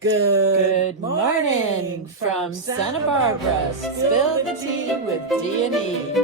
Good morning from Santa Barbara. Spill the tea with D&E.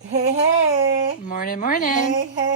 Hey, hey. Morning, morning. Hey.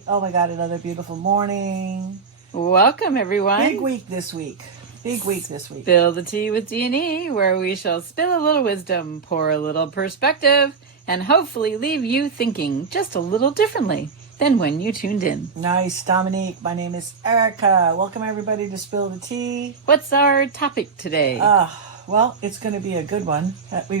Oh my God, another beautiful morning. Welcome, everyone. Big week this week. Spill the tea with D&E, where we shall spill a little wisdom, pour a little perspective, and hopefully leave you thinking just a little differently than when you tuned in. Nice, Dominique. My name is Erica. Welcome, everybody, to Spill the Tea. What's our topic today? Well, it's going to be a good one. We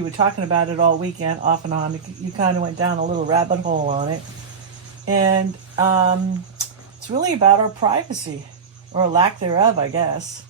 were talking about it all weekend, off and on. You kind of went down a little rabbit hole on it. And it's really about our privacy, or lack thereof, I guess.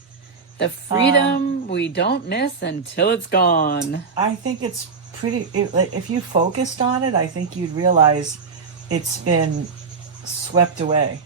The freedom we don't miss until it's gone. I think it's pretty, if you focused on it, I think you'd realize it's been swept away.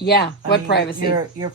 Yeah, privacy? You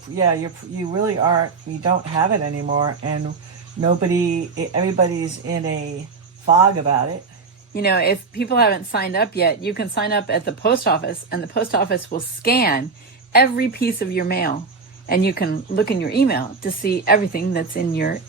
really are, you don't have it anymore, and everybody's in a fog about it. You know, if people haven't signed up yet, you can sign up at the post office, and the post office will scan every piece of your mail, and you can look in your email to see everything that's in your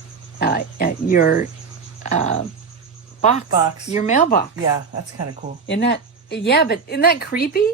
box, your mailbox. Yeah, that's kind of cool. But isn't that creepy?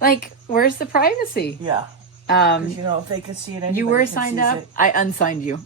Like, where's the privacy? Yeah. If they could see it, you were signed up. I unsigned you.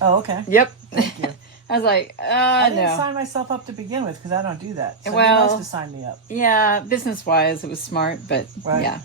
Oh, okay. Yep. Thank you. I was like, I didn't no. sign myself up to begin with because I don't do that. So well, you must have signed me up. Yeah, business-wise, it was smart, but right.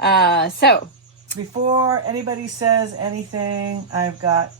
Yeah. So before anybody says anything, I've got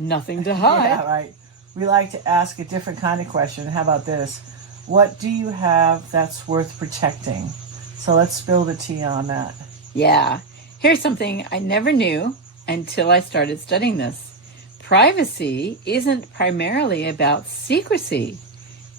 nothing to hide. Yeah, right. We like to ask a different kind of question. How about this? What do you have that's worth protecting? So let's spill the tea on that. Yeah. Here's something I never knew until I started studying this. Privacy isn't primarily about secrecy.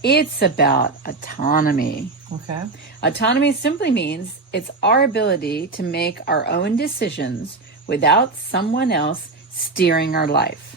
It's about autonomy. Okay. Autonomy simply means it's our ability to make our own decisions without someone else steering our life.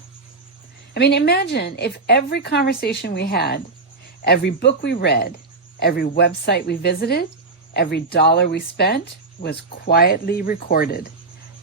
I mean, imagine if every conversation we had, every book we read, every website we visited, every dollar we spent was quietly recorded.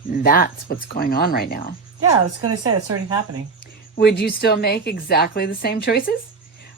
That's what's going on right now. Yeah, I was going to say it's already happening. Would you still make exactly the same choices?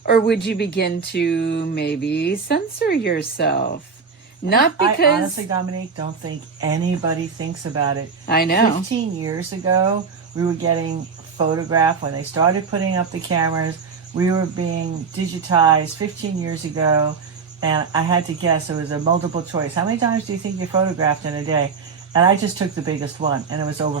Or would you begin to maybe censor yourself? Not because... I honestly, Dominique, don't think anybody thinks about it. I know. 15 years ago, we were getting photographed. When they started putting up the cameras, we were being digitized 15 years ago. And I had to guess, it was a multiple choice. How many times do you think you're photographed in a day? And I just took the biggest one, and it was over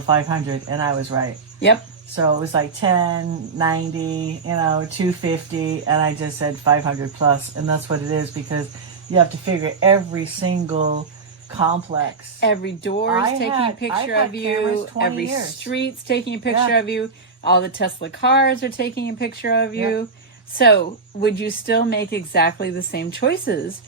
500, and I was right. Yep. So it was like 10, 90, 250, and I just said 500 plus, and that's what it is, because you have to figure every single complex. Every door is taking a picture of you. Every street's taking a picture of you. All the Tesla cars are taking a picture of you. Yep. So would you still make exactly the same choices,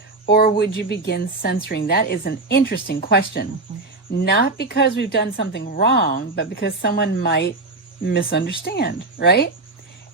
or would you begin censoring? That is an interesting question. Mm-hmm. Not because we've done something wrong, but because someone might misunderstand, right?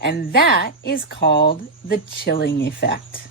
And that is called the chilling effect.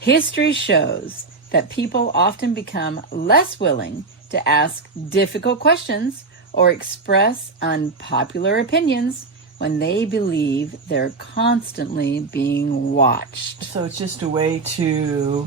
History shows that people often become less willing to ask difficult questions or express unpopular opinions when they believe they're constantly being watched. So it's just a way to,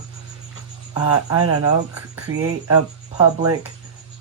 create a public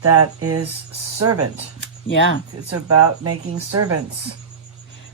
that is servant. Yeah. It's about making servants.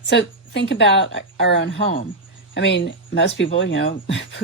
So think about our own home. I mean, most people,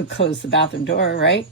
close the bathroom door, right?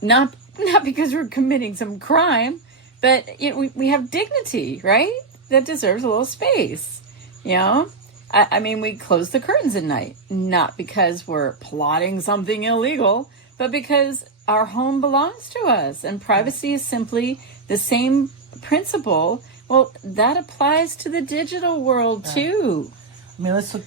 Not because we're committing some crime, but we have dignity, right? That deserves a little space. I mean, we close the curtains at night, not because we're plotting something illegal, but because our home belongs to us, and privacy is simply the same principle. Well, that applies to the digital world too. I mean, let's look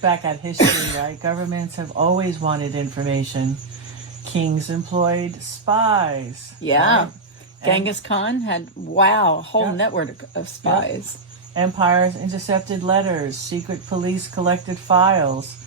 back at history, right? Governments have always wanted information. Kings employed spies. Yeah. Right? Genghis Khan had, a whole network of spies. Empires intercepted letters. Secret police collected files.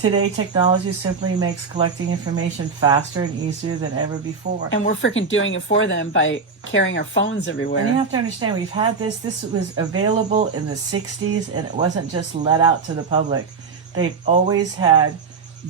Today, technology simply makes collecting information faster and easier than ever before. And we're freaking doing it for them by carrying our phones everywhere. And you have to understand, we've had this was available in the 60s, and it wasn't just let out to the public. They've always had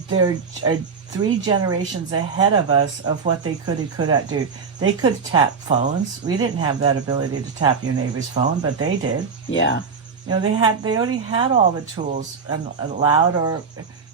their 3 generations ahead of us of what they could and could not do. They could tap phones. We didn't have that ability to tap your neighbor's phone, but they did. Yeah. You know, they already had all the tools, and allowed or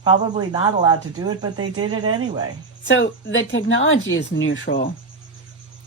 probably not allowed to do it, but they did it anyway. So the technology is neutral,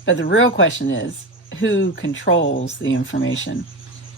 but the real question is, who controls the information?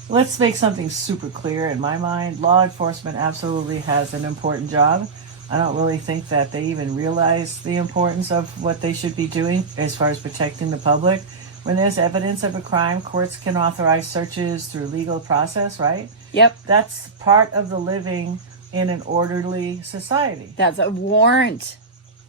Let's make something super clear in my mind. Law enforcement absolutely has an important job. I don't really think that they even realize the importance of what they should be doing as far as protecting the public. When there's evidence of a crime, courts can authorize searches through legal process, right? Yep. That's part of the living in an orderly society. That's a warrant.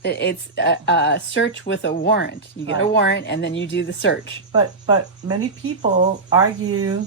It's a search with a warrant. You get a warrant, and then you do the search. But many people argue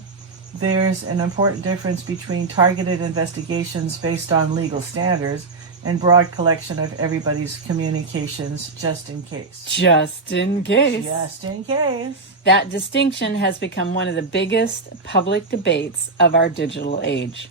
there's an important difference between targeted investigations based on legal standards and broad collection of everybody's communications just in case. Just in case. Just in case. That distinction has become one of the biggest public debates of our digital age.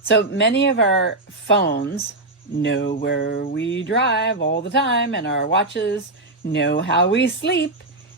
So many of our phones know where we drive all the time, and our watches know how we sleep.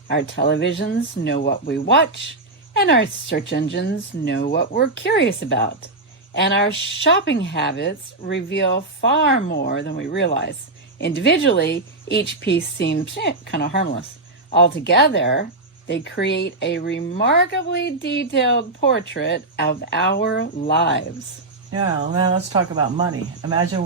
Our televisions know what we watch, and our search engines know what we're curious about. And our shopping habits reveal far more than we realize. Individually, each piece seems kind of harmless. Altogether, they create a remarkably detailed portrait of our lives. Yeah, well, now let's talk about money. Imagine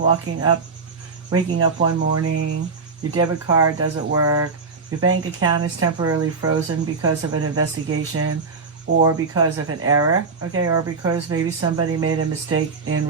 waking up one morning, your debit card doesn't work, your bank account is temporarily frozen because of an investigation, or because of an error, okay, or because maybe somebody made a mistake in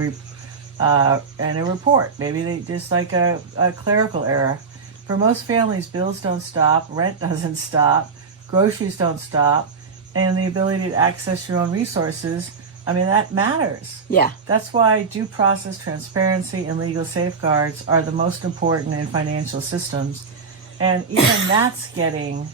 a report. Maybe they just like a clerical error. For most families, bills don't stop, rent doesn't stop, groceries don't stop, and the ability to access your own resources, I mean, that matters. Yeah. That's why due process, transparency, and legal safeguards are the most important in financial systems. And even that's getting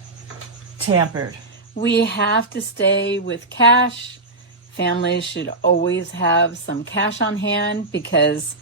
tampered. We have to stay with cash. Families should always have some cash on hand because,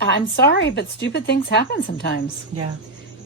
I'm sorry, but stupid things happen sometimes. Yeah.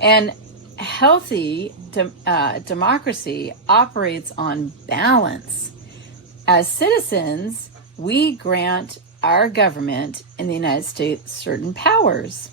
And healthy democracy operates on balance. As citizens, we grant our government in the United States certain powers.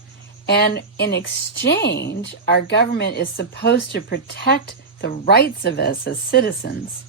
And in exchange, our government is supposed to protect the rights of us as citizens.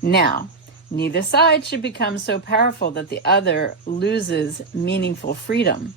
Now, neither side should become so powerful that the other loses meaningful freedom.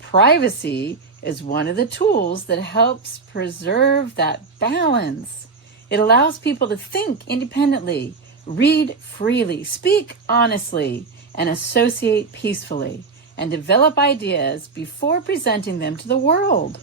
Privacy is one of the tools that helps preserve that balance. It allows people to think independently, read freely, speak honestly, and associate peacefully, and develop ideas before presenting them to the world.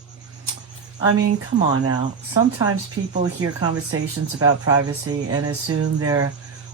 I mean, come on now. Sometimes people hear conversations about privacy and assume they're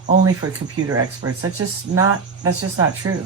only for computer experts. That's just not true.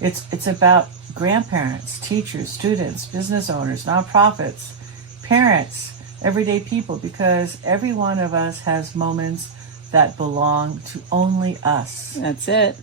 It's about grandparents, teachers, students, business owners, nonprofits, parents, everyday people, because every one of us has moments that belong to only us. That's it.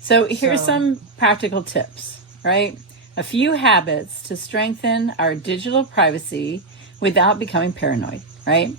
So here's some practical tips, right? A few habits to strengthen our digital privacy without becoming paranoid, right?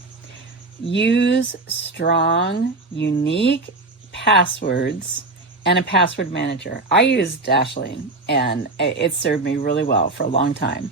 Use strong, unique passwords and a password manager. I use Dashlane, and it served me really well for a long time.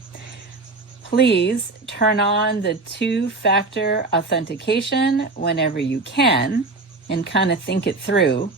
Please turn on the 2-factor authentication whenever you can and kind of think it through.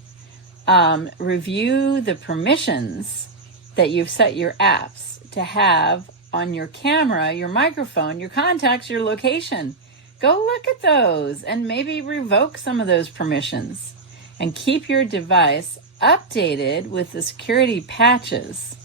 Review the permissions that you've set your apps to have on your camera, your microphone, your contacts, your location. Go look at those and maybe revoke some of those permissions. And keep your device updated with the security patches.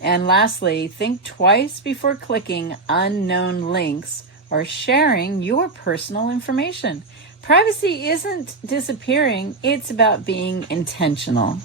And lastly, think twice before clicking unknown links or sharing your personal information. Privacy isn't disappearing, it's about being intentional.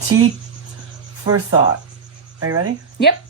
T for thought. Are you ready? Yep.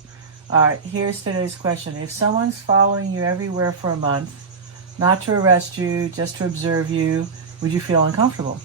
All right, here's today's question. If someone's following you everywhere for a month, not to arrest you, just to observe you, would you feel uncomfortable?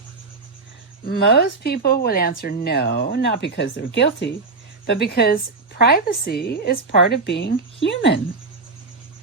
Most people would answer no, not because they're guilty, but because privacy is part of being human.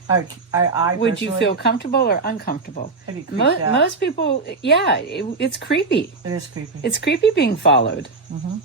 I Would you feel comfortable or uncomfortable? I'd be creeped out. Most people, yeah, it's creepy. It is creepy. It's creepy being followed. Mm-hmm.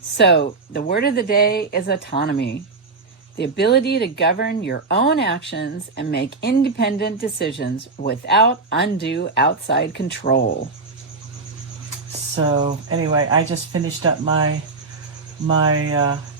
So the word of the day is autonomy. The ability to govern your own actions and make independent decisions without undue outside control. So anyway, I just finished up my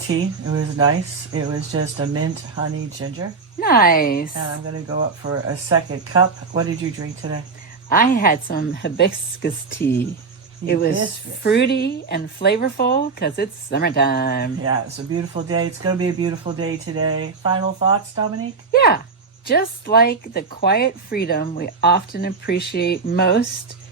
tea. It was nice. It was just a mint, honey, ginger. Nice. And I'm going to go up for a second cup. What did you drink today? I had some hibiscus tea. It was fruity and flavorful because it's summertime. Yeah, it's a beautiful day. It's going to be a beautiful day today. Final thoughts, Dominique? Yeah, just like the quiet freedom we often appreciate most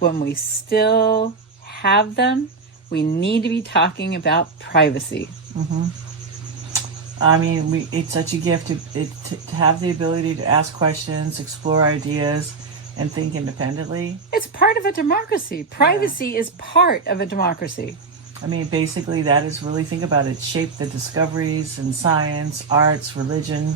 when we still have them, we need to be talking about privacy. Mm-hmm. I mean, it's such a gift to have the ability to ask questions, explore ideas, and think independently. It's part of a democracy. Privacy is part of a democracy. I mean, basically, that is really, think about it, shaped the discoveries in science, arts, religion,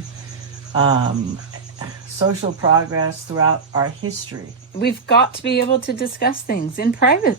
social progress throughout our history. We've got to be able to discuss things in private.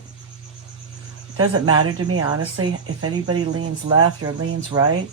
It doesn't matter to me, honestly, if anybody leans left or leans right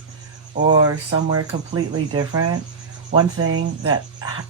or somewhere completely different. One thing that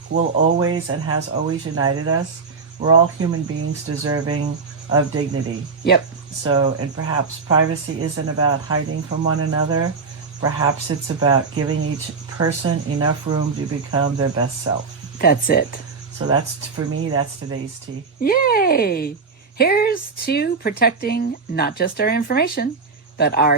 will always and has always united us, we're all human beings deserving of dignity. Yep. So, and perhaps privacy isn't about hiding from one another. Perhaps it's about giving each person enough room to become their best self. That's it. So that's, for me, that's today's tea. Yay! Here's to protecting not just our information, but our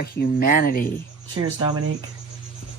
humanity. Cheers, Dominique.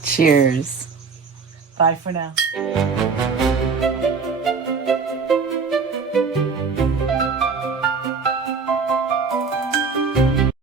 Cheers. Bye for now.